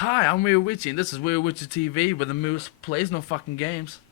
Hi, I'm Ryoichi, and this is RyoichiTV, where the moose plays no fucking games.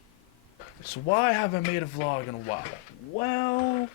So why haven't I made a vlog in a while? Well,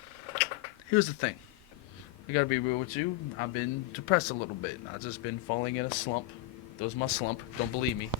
here's the thing. I gotta be real with you. I've been depressed a little bit. I've just been falling in a slump. That was my slump. Don't believe me.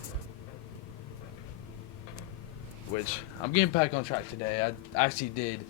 Which, I'm getting back on track today. I actually did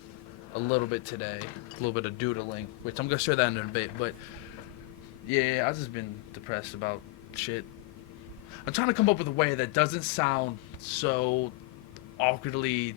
a little bit today. A little bit of doodling, which I'm gonna share that in a bit. But, yeah, I've just been depressed about shit. I'm trying to come up with a way that doesn't sound so awkwardly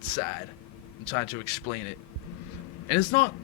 sad. I'm trying to explain it. And it's not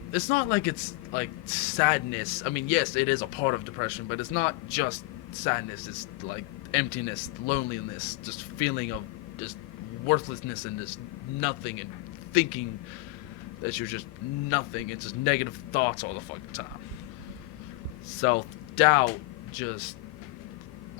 like it's like sadness. I mean, yes, it is a part of depression, but it's not just sadness. It's like emptiness, loneliness, just feeling of just worthlessness and just nothing and thinking that you're just nothing and just negative thoughts all the fucking time. Self-doubt, just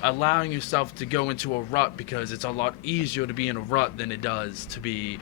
allowing yourself to go into a rut, because it's a lot easier to be in a rut than it does to be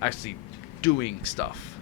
actually doing stuff.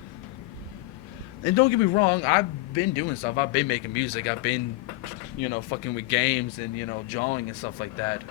And don't get me wrong, I've been doing stuff. I've been making music. I've been, fucking with games and, drawing and stuff like that.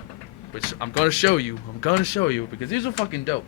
Which I'm going to show you. Because these are fucking dope.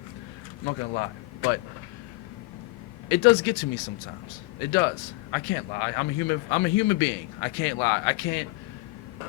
I'm not going to lie. But it does get to me sometimes. It does. I can't lie. I'm a human being. I can't lie. I can't.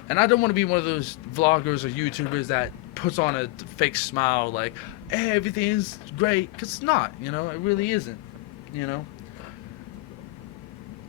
And I don't want to be one of those vloggers or YouTubers that puts on a fake smile like, hey, everything's great. Because it's not, it really isn't,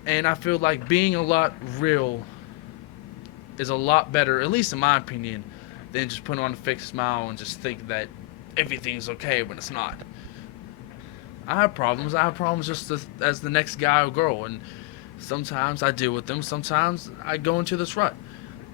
And I feel like being a lot real is a lot better, at least in my opinion, than just putting on a fake smile and just think that everything's okay when it's not. I have problems just as the next guy or girl. And sometimes I deal with them. Sometimes I go into this rut.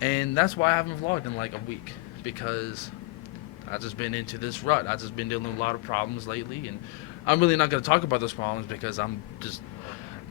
And that's why I haven't vlogged in like a week, because I've just been into this rut. I've just been dealing with a lot of problems lately, and I'm really not going to talk about those problems because I'm just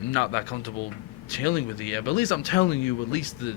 not that comfortable chilling with it yet. But at least I'm telling you at least the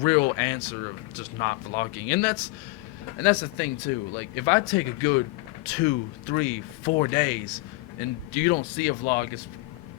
real answer of just not vlogging. And that's the thing too. Like, if I take a good 2, 3, 4 days and you don't see a vlog, it's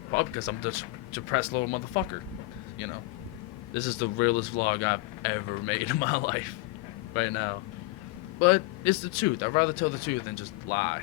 probably because I'm just depressed little motherfucker, This is the realest vlog I've ever made in my life right now. But it's the truth. I'd rather tell the truth than just lie,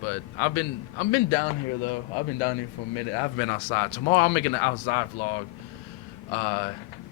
But I've been down here though. I've been down here for a minute. I haven't been outside. Tomorrow I'm making an outside vlog.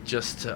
Just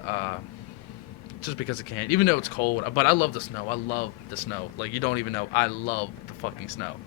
because I can. Even though it's cold. But I love the snow. I love the snow. Like, you don't even know. I love the fucking snow.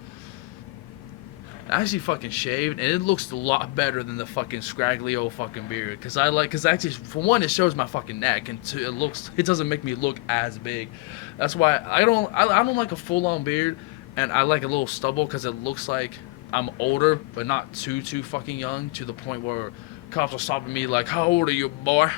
I actually fucking shaved, and it looks a lot better than the fucking scraggly old fucking beard. Cause actually, for one, it shows my fucking neck, and two, it doesn't make me look as big. That's why I don't like a full on beard, and I like a little stubble, cause it looks like I'm older, but not too fucking young, to the point where cops are stopping me like, how old are you, boy?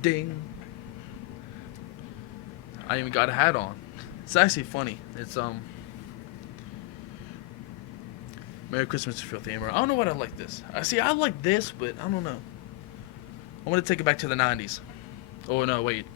Ding. I even got a hat on. It's actually funny. It's Merry Christmas, Filthy Hammer. I don't know what I like this. I like this, but I don't know. I want to take it back to the 90s. Oh, no, wait.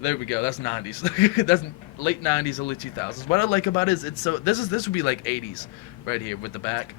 There we go. That's 90s. That's late 90s, early 2000s. What I like about it is this would be like 80s right here with the back.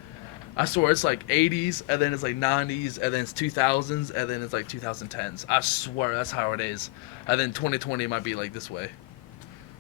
I swear it's like 80s, and then it's like 90s, and then it's 2000s, and then it's like 2010s. I swear that's how it is. And then 2020 might be like this way.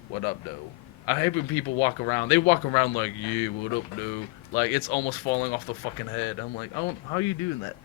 What up, though? I hate when people walk around. They walk around like, yeah, what up, dude? Like, it's almost falling off the fucking head. I'm like, how are you doing that?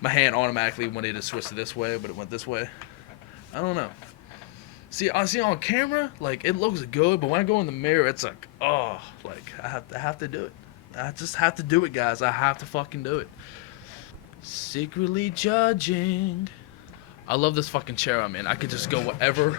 My hand automatically wanted to switch to this way, but it went this way. I don't know. See on camera, like, it looks good, but when I go in the mirror, it's like, oh, like, I have to do it. I just have to do it, guys. I have to fucking do it. Secretly judging. I love this fucking chair I'm in. I could just go whatever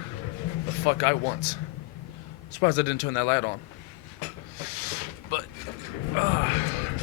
the fuck I want. Surprised I didn't turn that light on. But,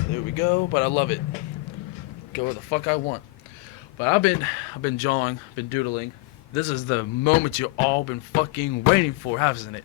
there we go. But I love it. Go where the fuck I want. But I've been drawing, been doodling. This is the moment you all been fucking waiting for, hasn't it?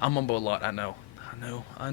I mumble a lot, I know. I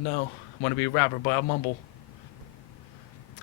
want to be a rapper, but I mumble.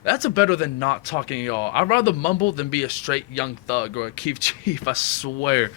That's better than not talking at all. I'd rather mumble than be a straight Young Thug or a Keith Chief, I swear.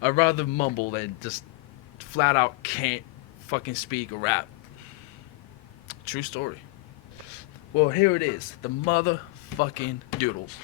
I'd rather mumble than just flat out can't fucking speak or rap. True story. Well, here it is. The motherfucking doodles.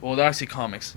Well, they're actually comics.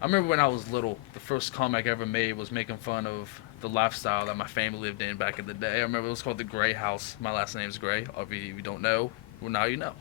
I remember when I was little, the first comic I ever made was making fun of the lifestyle that my family lived in back in the day. I remember it was called the Gray House. My last name's Gray. If you don't know, well, now you know.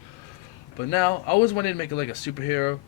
But now, I always wanted to make it like a superhero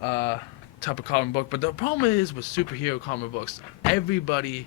uh, type of comic book. But the problem is with superhero comic books, everybody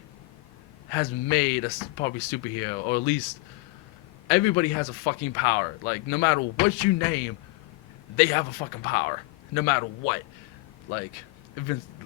has made a probably superhero, or at least everybody has a fucking power. Like, no matter what you name, they have a fucking power. No matter what. Like,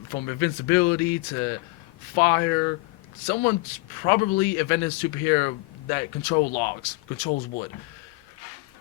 from invincibility to fire. Someone's probably invented a superhero that controls wood.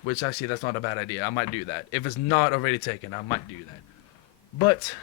Which actually, that's not a bad idea. I might do that. If it's not already taken, I might do that. But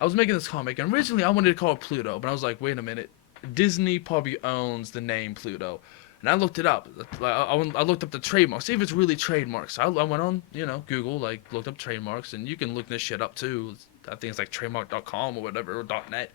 I was making this comic, and originally I wanted to call it Pluto, but I was like, wait a minute. Disney probably owns the name Pluto. And I looked it up. I looked up the trademark, see if it's really trademarks. So I went on, Google, looked up trademarks, and you can look this shit up too. I think it's like trademark.com or whatever, or .net.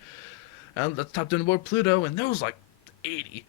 And I typed in the word Pluto, and there was like 80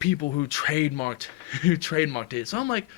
people who trademarked it. So I'm like,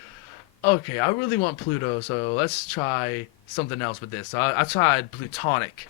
okay, I really want Pluto, so let's try something else with this. So I tried plutonic.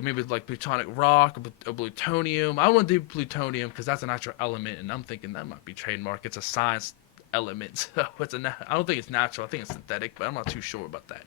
Maybe like plutonic rock or plutonium. I want to do plutonium because that's a natural element, and I'm thinking that might be trademark. It's a science element. So I don't think it's natural. I think it's synthetic, but I'm not too sure about that.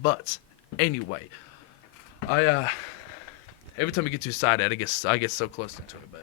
But anyway, every time we get too excited, I get so close into it. But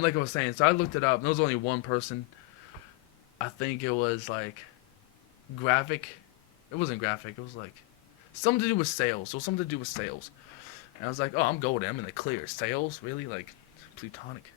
like I was saying, so I looked it up. And there was only one person. I think it was like graphic. It wasn't graphic. It was like something to do with sales. So something to do with sales. And I was like, oh, I'm golden. I'm in the clear. Sales? Really? Like, plutonic.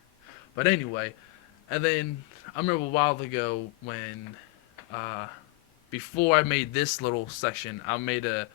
But anyway, and then I remember a while ago when, before I made this little section, I made a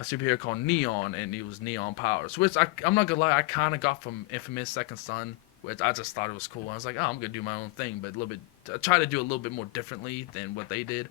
superhero called Neon, and he was Neon Powers. Which, I'm not gonna lie, I kind of got from Infamous Second Son, which I just thought it was cool. I was like, oh, I'm gonna do my own thing, but I try to do it a little bit more differently than what they did.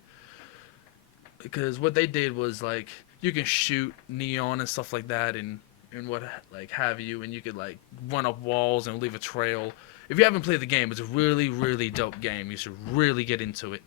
Because what they did was, like, you can shoot neon and stuff like that, and what like have you, and you could like run up walls and leave a trail. If you haven't played the game, it's a really, really dope game. You should really get into it.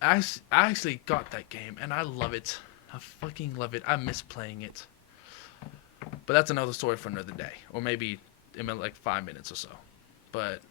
I actually got that game, and I love it. I fucking love it. I miss playing it. But that's another story for another day, or maybe in like 5 minutes or so. But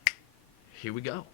here we go.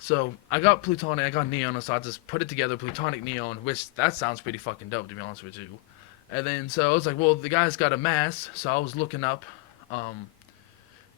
So, I got plutonic, I got neon, so I just put it together, plutonic neon, which, that sounds pretty fucking dope, to be honest with you. And then, so I was like, well, the guy's got a mask, so I was looking up,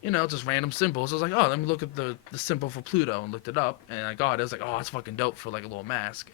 just random symbols. I was like, oh, let me look at the symbol for Pluto, and looked it up, and I got it. I was like, oh, it's fucking dope for, like, a little mask,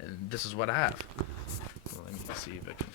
and this is what I have. Well, let me see if I can...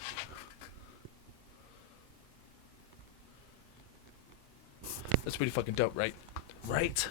That's pretty fucking dope, right? Right.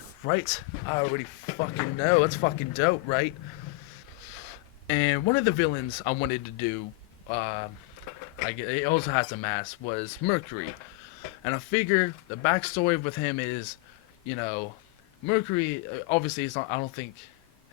I already fucking know. That's fucking dope, right? And one of the villains I wanted to do, it also has a mask, was Mercury. And I figure the backstory with him is, Mercury, obviously, it's not, I don't think,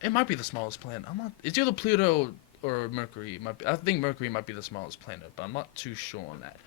it might be the smallest planet. It's either Pluto or Mercury. I think Mercury might be the smallest planet, but I'm not too sure on that.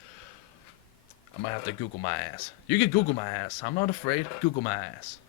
I might have to Google my ass. You can Google my ass. I'm not afraid. Google my ass.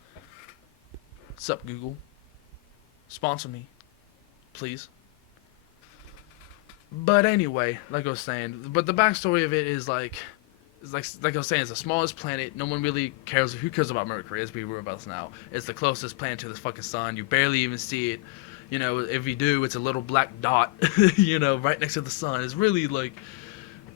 Sup, Google? Sponsor me. Please. But anyway, like I was saying, but the backstory of it is like I was saying, it's the smallest planet. No one really cares. Who cares about Mercury, as we were about now? It's the closest planet to the fucking sun. You barely even see it. If you do, it's a little black dot, right next to the sun. It's really like...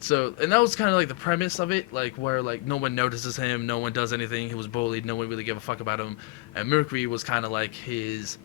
So, and that was kind of like the premise of it, like where like no one notices him, no one does anything, he was bullied, no one really gave a fuck about him, and Mercury was kind of like his,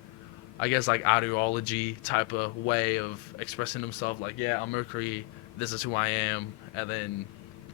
I guess, like ideology type of way of expressing himself, like, yeah, I'm Mercury, this is who I am, and then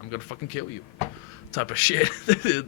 I'm gonna fucking kill you, type of shit.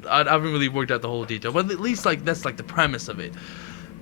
I haven't really worked out the whole detail, but at least like that's like the premise of it.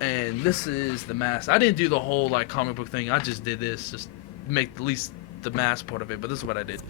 And this is the mask. I didn't do the whole like comic book thing, I just did this, just make at least the mask part of it, but this is what I did.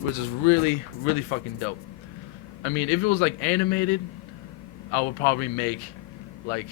Which is really, really fucking dope. I mean, if it was like animated, I would probably make like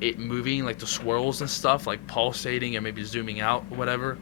it moving, like the swirls and stuff, like pulsating and maybe zooming out or whatever.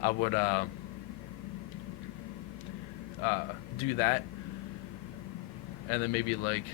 I would do that, and then maybe like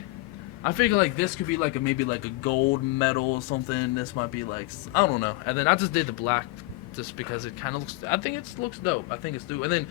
I figure like this could be like maybe like a gold medal or something. This might be like, I don't know. And then I just did the black just because it kind of looks. I think it looks dope. I think it's dope. And then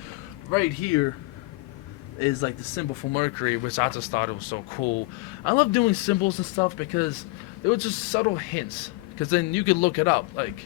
right here is like the symbol for Mercury, which I just thought it was so cool. I love doing symbols and stuff because they were just subtle hints. Because then you could look it up. Like,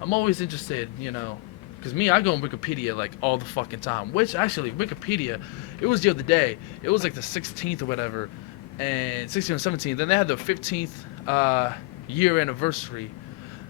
I'm always interested, you know. Because me, I go on Wikipedia like all the fucking time. Which actually, Wikipedia, it was the other day. It was like the 16th or whatever, and 16th or 17th. Then they had the 15th year anniversary.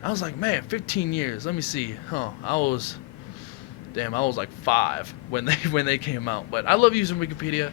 I was like, man, 15 years. Let me see. I was like 5 when they came out. But I love using Wikipedia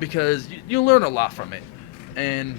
because you learn a lot from it, and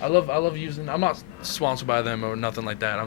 I love using. I'm not sponsored by them or nothing like that.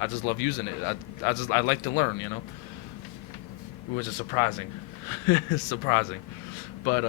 I just love using it. I like to learn, you know, which is surprising. It's surprising, but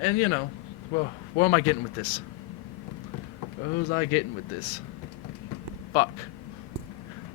and you know, well, where am I getting with this? Where was I getting with this? Fuck.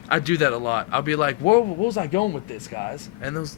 I do that a lot. I'll be like, where was I going with this, guys? And there's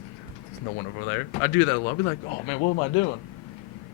no one over there. I do that a lot. I'll be like, oh man, what am I doing?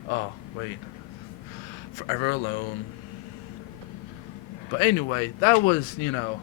Oh, wait. Forever Alone. But anyway, that was, you know,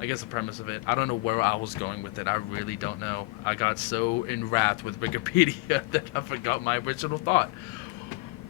I guess the premise of it. I don't know where I was going with it. I really don't know. I got so enwrapped with Wikipedia that I forgot my original thought.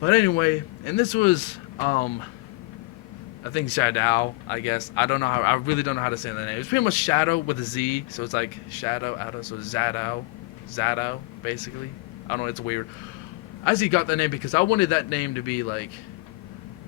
But anyway, and this was, I think Shadow, I guess. I really don't know how to say the name. It's pretty much Shadow with a Z, so it's like Shadow, so Zado, basically. I don't know, it's weird. I actually got that name because I wanted that name to be like,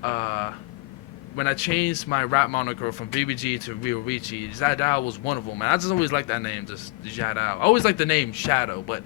when I changed my rap moniker from BBG to Ryoichi, Zado was one of them, and I just always liked that name, just Zado. I always liked the name Shadow, but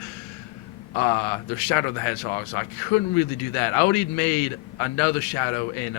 there's Shadow the Hedgehog, so I couldn't really do that. I already made another Shadow in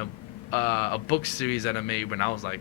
a book series that I made when I was like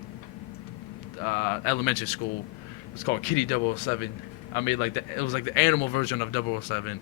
elementary school. It was called Kitty 007. I made like it was like the animal version of 007,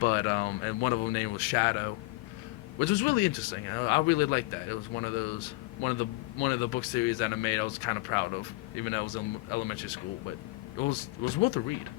but and one of them name was Shadow, which was really interesting. I really liked that. It was one of the book series that I made. I was kind of proud of, even though I was in elementary school, but it was worth a read.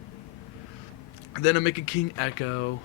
And then I'm making King Echo,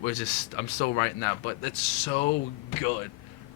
which is I'm still writing that, but it's so good.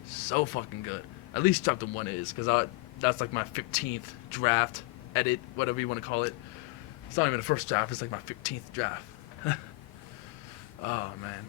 So fucking good. At least chapter 1 is, because that's like my 15th draft, edit, whatever you want to call it. It's not even the first draft, it's like my 15th draft. Oh man.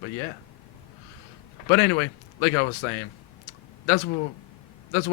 But yeah. But anyway, like I was saying, that's why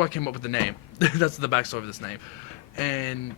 I came up with the name. That's the backstory of this name. And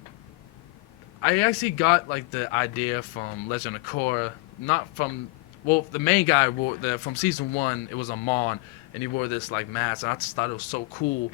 I actually got like the idea from Legend of Korra, not from. Well, the main guy wore from season 1. It was Amon, and he wore this like mask, and I just thought it was so cool.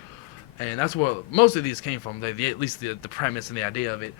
And that's where most of these came from. At least the premise and the idea of it.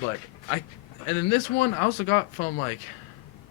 But and then this one I also got from like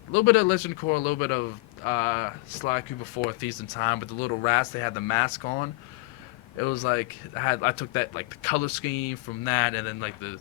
a little bit of Legend of Korra, a little bit of Sly Cooper 4 Thieves in Time with the little rats. They had the mask on. It was like I took that like the color scheme from that, and then like the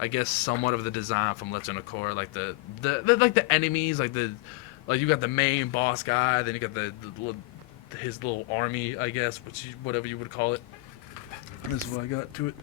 I guess somewhat of the design from Legend of Korra, like the like the enemies, like you got the main boss guy, then you got his little army, I guess, whatever you would call it. And this is what I got to it.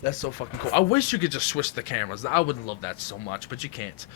That's so fucking cool. I wish you could just switch the cameras. I would love that so much, but you can't.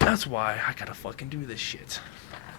That's why I gotta fucking do this shit.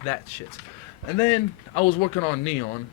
That shit. And then I was working on Neon.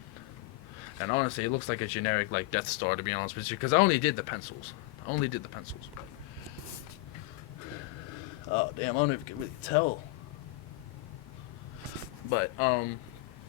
And honestly, it looks like a generic like Death Star, to be honest with you, because I only did the pencils. Oh damn, I don't know if you can really tell. But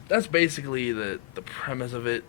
that's basically the premise of it.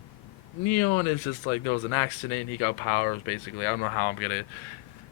Neon is just like there was an accident, he got powers basically. I don't know how I'm gonna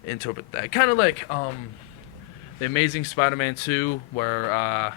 interpret that. Kind of like the Amazing Spider-Man 2, where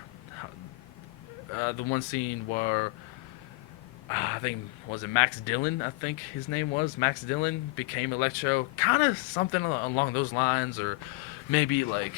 the one scene where I think, was it Max Dillon? I think his name was Max Dillon became Electro. Kind of something along those lines, or maybe like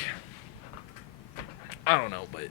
I don't know, but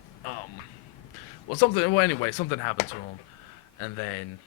well, something. Well, anyway, something happened to him, and then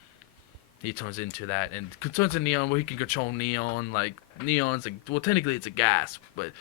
he turns into that and turns to Neon, where he can control Neon. Like Neon's like, well, technically it's a gas, but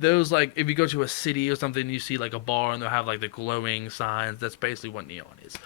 there's like if you go to a city or something, you see like a bar and they'll have like the glowing signs. That's basically what Neon is.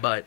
But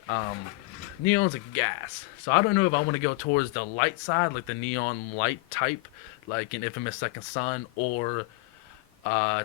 Neon's a gas, so I don't know if I want to go towards the light side, like the neon light type, like in Infamous Second Son, or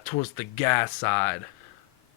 towards the gas side.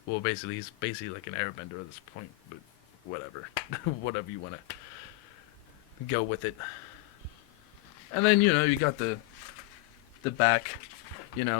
Well, basically, he's basically like an airbender at this point, but whatever. Whatever you want to go with it. And then, you got the back,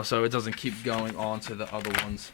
so it doesn't keep going on to the other ones,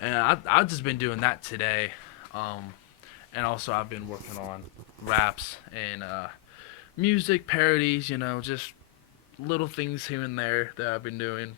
And I've just been doing that today. And also I've been working on raps and music parodies, just little things here and there that I've been doing.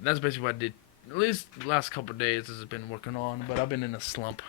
That's basically what I did. At least the last couple of days has been working on, but I've been in a slump.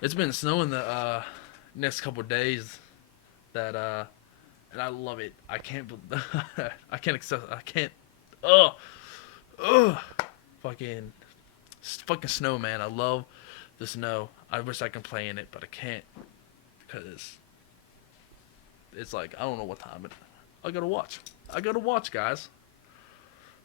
It's been snowing the next couple of days, and I love it. I can't fucking snow, man. I love the snow. I wish I could play in it, but I can't, because it's like, I don't know what time I gotta watch, guys.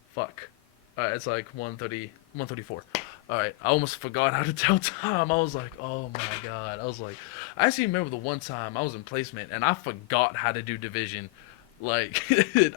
Fuck. Alright, it's like 1:34. Alright, I almost forgot how to tell time. I was like, oh my god. I actually remember the one time I was in placement and I forgot how to do division. Like,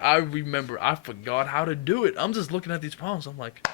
I forgot how to do it. I'm just looking at these problems. I'm like,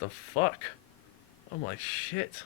the fuck? I'm like, shit.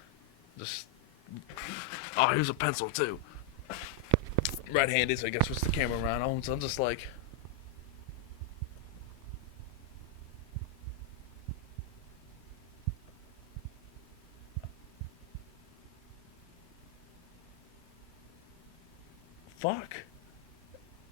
Oh, here's a pencil too. Right-handed, so I guess switch the camera around. So I'm just like, fuck.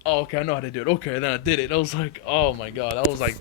Oh, okay, I know how to do it. Okay, then I did it. I was like, oh my god. I was like,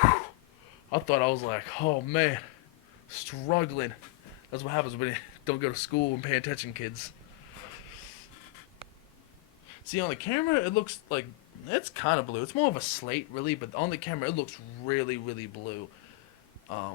whew. I thought I was like, oh man, struggling. That's what happens when you don't go to school and pay attention, kids. See, on the camera, it looks like it's kind of blue. It's more of a slate, really, but on the camera, it looks really, really blue. I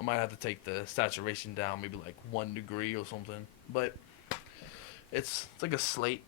might have to take the saturation down, maybe like 1 degree or something. But it's like a slate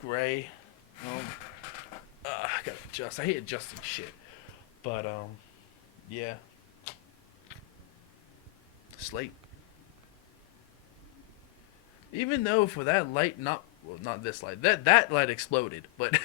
gray. I gotta adjust. I hate adjusting shit. But, yeah. Slate. Even though for that light, not this light. That light exploded. But,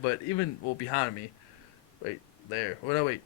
but even, behind me. Right there. Oh, no, wait.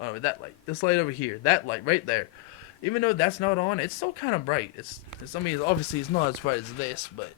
Oh, that light. This light over here. That light right there. Even though that's not on, it's still kind of bright. I mean, obviously it's not as bright as this, but,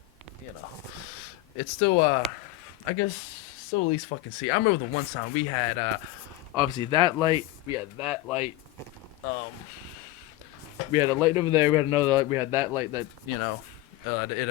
it's still, I guess, still at least fucking see. I remember the one time we had, obviously that light, we had that light, we had a light over there, we had another light, we had that light that, it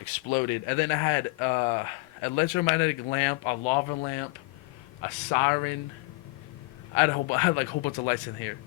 exploded. And then I had, electromagnetic lamp, a lava lamp, a siren. I had like a whole bunch of lights in here.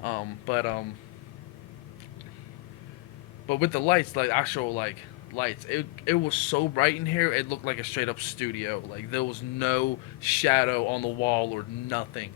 But with the lights, like actual like lights, it was so bright in here, it looked like a straight up studio. Like there was no shadow on the wall or nothing.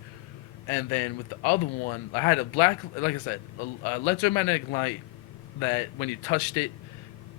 And then with the other one, I had a black, like I said, a electromagnetic light that when you touched it,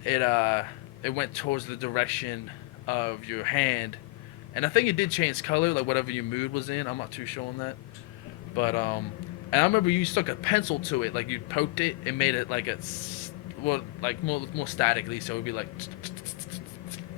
it went towards the direction of your hand. And I think it did change color, like whatever your mood was in. I'm not too sure on that. But, and I remember you stuck a pencil to it, like you poked it and made it like more statically, so it would be like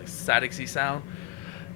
static-y sound.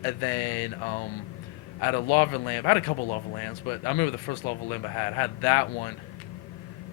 And then, I had a lava lamp. I had a couple lava lamps, but I remember the first lava lamp I had that one.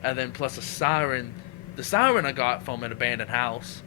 And then plus a siren. The siren I got from an abandoned house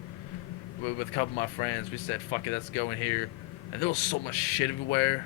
with a couple of my friends. We said, fuck it, let's go in here. And there was so much shit everywhere.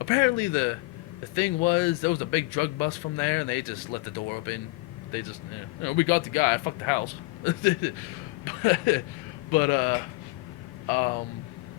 Apparently the thing was, there was a big drug bust from there, and they just left the door open. They just, we got the guy. Fuck the house. but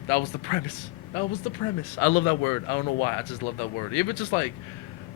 that was the premise. That was the premise. I love that word. I don't know why. I just love that word. Even just like,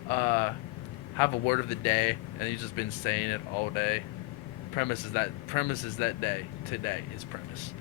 have a word of the day, and you've just been saying it all day. Premise is that day. Today is premise.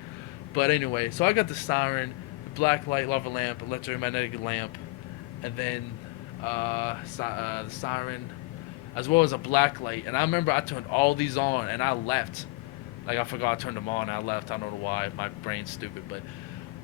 But anyway, so I got the siren, the black light, lava lamp, electromagnetic lamp, and then the siren, as well as a black light. And I remember I turned all these on, and I left. Like, I forgot I turned them on, and I left. I don't know why. My brain's stupid, but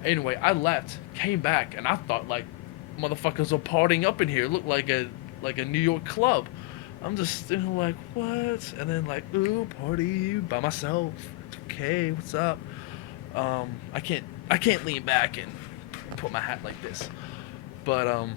anyway, I left, came back, and I thought, like, motherfuckers are partying up in here. It looked like a New York club. I'm just like, what? And then like, ooh, party by myself. Okay, what's up? I can't lean back and put my hat like this. But I'm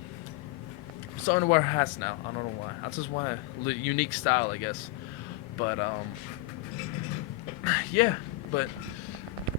starting to wear hats now. I don't know why. That's just why unique style, I guess. But yeah. But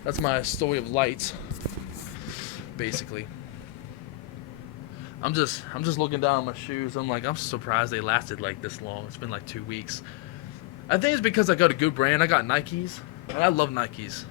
that's my story of lights, basically. I'm just looking down at my shoes. I'm like, I'm surprised they lasted like this long. It's been like 2 weeks. I think it's because I got a good brand. I got Nikes, and I love Nikes.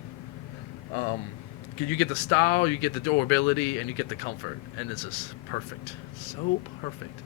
Um, 'Cause you get the style, you get the durability, and you get the comfort, and it's just perfect. So perfect.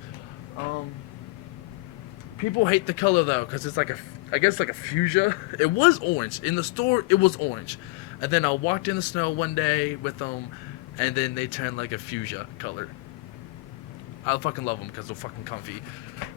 Um, People hate the color though, cause it's like I guess like a fuchsia. It was orange in the store. It was orange, and then I walked in the snow one day with them, and then they turned like a fuchsia color. I fucking love them because they're fucking comfy.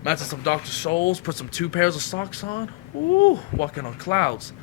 Matching some Dr. Scholl's, put some 2 pairs of socks on. Ooh, walking on clouds.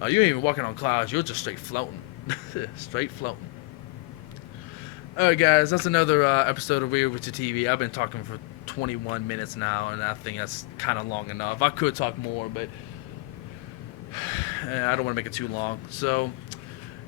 You ain't even walking on clouds. You're just straight floating. Straight floating. Alright, guys, that's another episode of RyoichiTV. I've been talking for 21 minutes now, and I think that's kind of long enough. I could talk more, but I don't want to make it too long. So,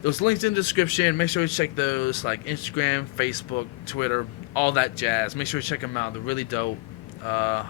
those links in the description. Make sure you check those, like Instagram, Facebook, Twitter, all that jazz. Make sure you check them out. They're really dope. I'm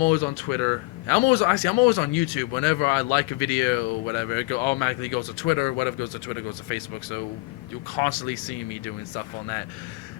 always on Twitter. I'm always on YouTube. Whenever I like a video or whatever, it automatically goes to Twitter. Whatever goes to Twitter goes to Facebook. So you'll constantly see me doing stuff on that,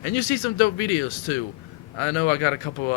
and you see some dope videos too. I know I got a couple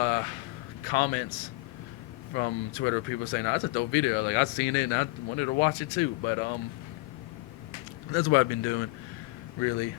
comments from Twitter, people saying, "Oh, that's a dope video. Like I've seen it and I wanted to watch it too." But that's what I've been doing, really,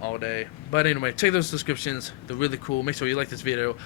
all day. But anyway, check those descriptions. They're really cool. Make sure you like this video,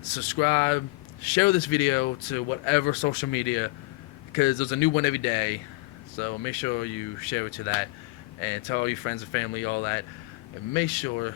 subscribe, share this video to whatever social media, because there's a new one every day. So make sure you share it to that, and tell all your friends and family all that. And make sure,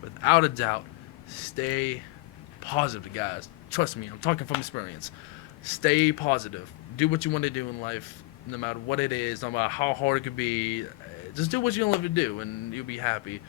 without a doubt, stay positive, guys. Trust me, I'm talking from experience. Stay positive. Do what you want to do in life, no matter what it is, no matter how hard it could be. Just do what you love to do, and you'll be happy.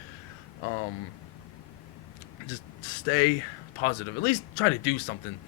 Just stay positive. At least try to do something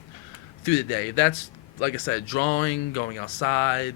through the day. That's, like I said, drawing, going outside,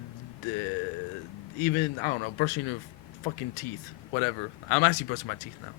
even, I don't know, brushing your fucking teeth, whatever. I'm actually brushing my teeth now,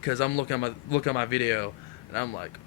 because I'm looking at my video, and I'm like,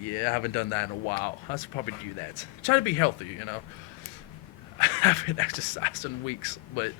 yeah, I haven't done that in a while. I should probably do that. Try to be healthy, you know. I haven't exercised in weeks, but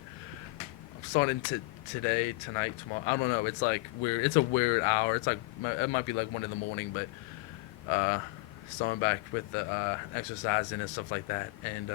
I'm starting to today, tonight, tomorrow. I don't know. It's like weird. It's a weird hour. It's like it might be like 1 a.m, but starting back with the exercising and stuff like that. And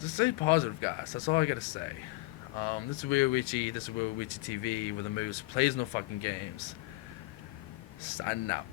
just stay positive, guys. That's all I gotta say. This is Ryoichi. This is RyoichiTV, where the moose plays no fucking games. Signing out.